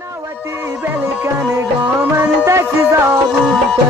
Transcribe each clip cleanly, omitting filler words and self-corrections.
नावती bell icon गोमंतच जाबूत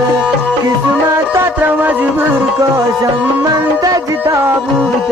किस्मत मजबूर को सम्मंतच ताबूत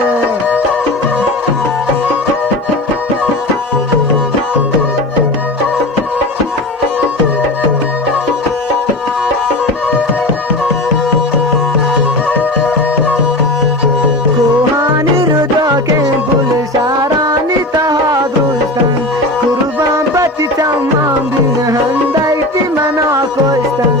कोहानी रुदो के बुल सारानी तहादुस्तन कुर्बान पति चम्मां बिन हंदाइती मना कोस्तन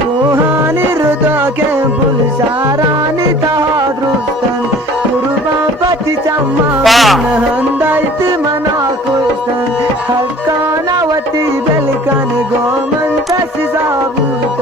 कोहानी रुदो के बुल सारानी तहादुस्तन कुर्बान पति चम्मां बिन हंदाइती मना कोस्तन हक्कानावती बेलकन गोमंतच जाबूत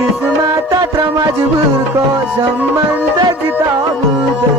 किस्मत मजबूर को सम्मंतच ताबूत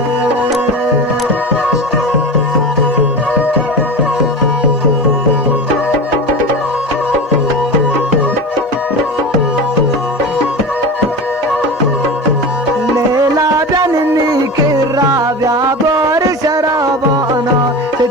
लेला बननी के राव्या बोर शराबाना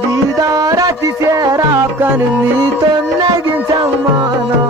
दीदारत सेराब कननी तो नगिन सम्माना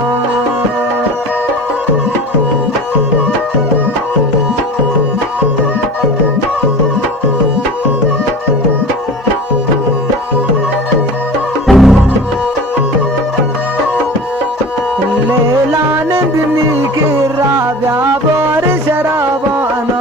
लेलानंदनी के राव्या बोर शराबाना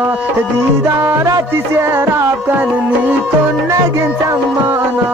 दीदारत सेराब कननी तो नगिन सम्माना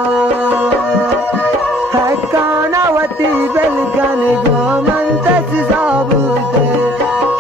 हक्कानावती बेलकन गोमंतच जाबूत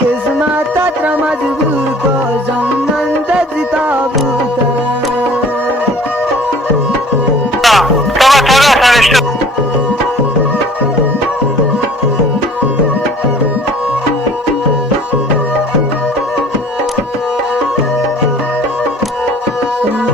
किस्मत मजबूर को सम्मंतच ताबूत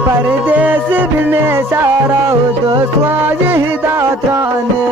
परदेश में सारा तो स्वाज हिदात्राने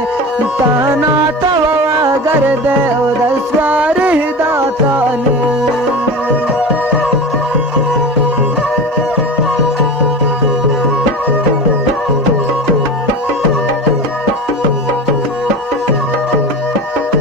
ताना तवा कर दे उधर स्वार हिदात्राने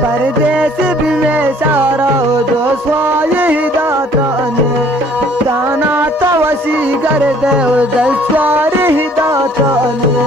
परदेश में सारा तो स्वाज हिदात्राने ताना तवसी कर दे उधर स्वार हिदात्राने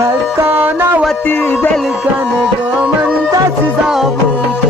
हक्कानावती बेलकन गोमंतच जाबूत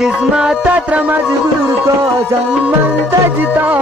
किस्मत मजबूर को सम्मंतच ताबूत